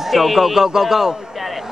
babe. Go, go, go, go, go. Got it.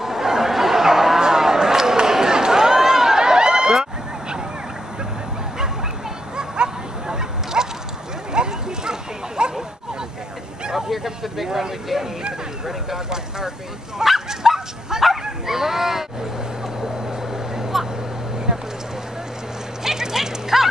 Up here comes to the big runway, Danny, for the running dog walk power phase.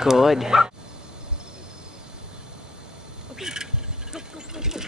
Good. Okay. Go, go, go, go.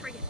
Try again.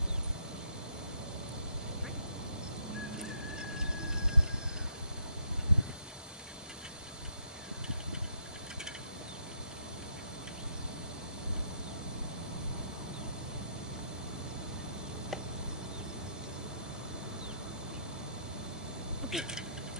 Okay.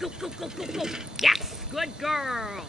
Go, go, go, go, go. Yes! Good girl.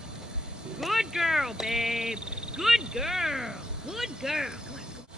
Good girl, babe. Good girl. Good girl. Come on, come on.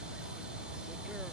Good girl.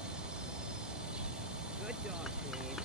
Good dog, babe.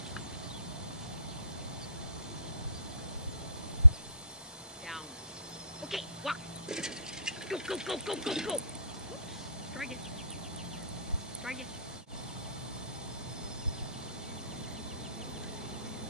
Down. Okay, walk. Go, go, go, go, go, go. Whoops. Try again. Try again.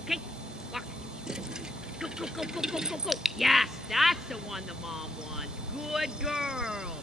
Okay, walk. Go, go, go, go, go, go, go. Yes, that's the one the mom wants. Good girl.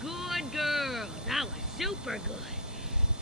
Good girl. That was super good.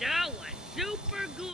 That was super good.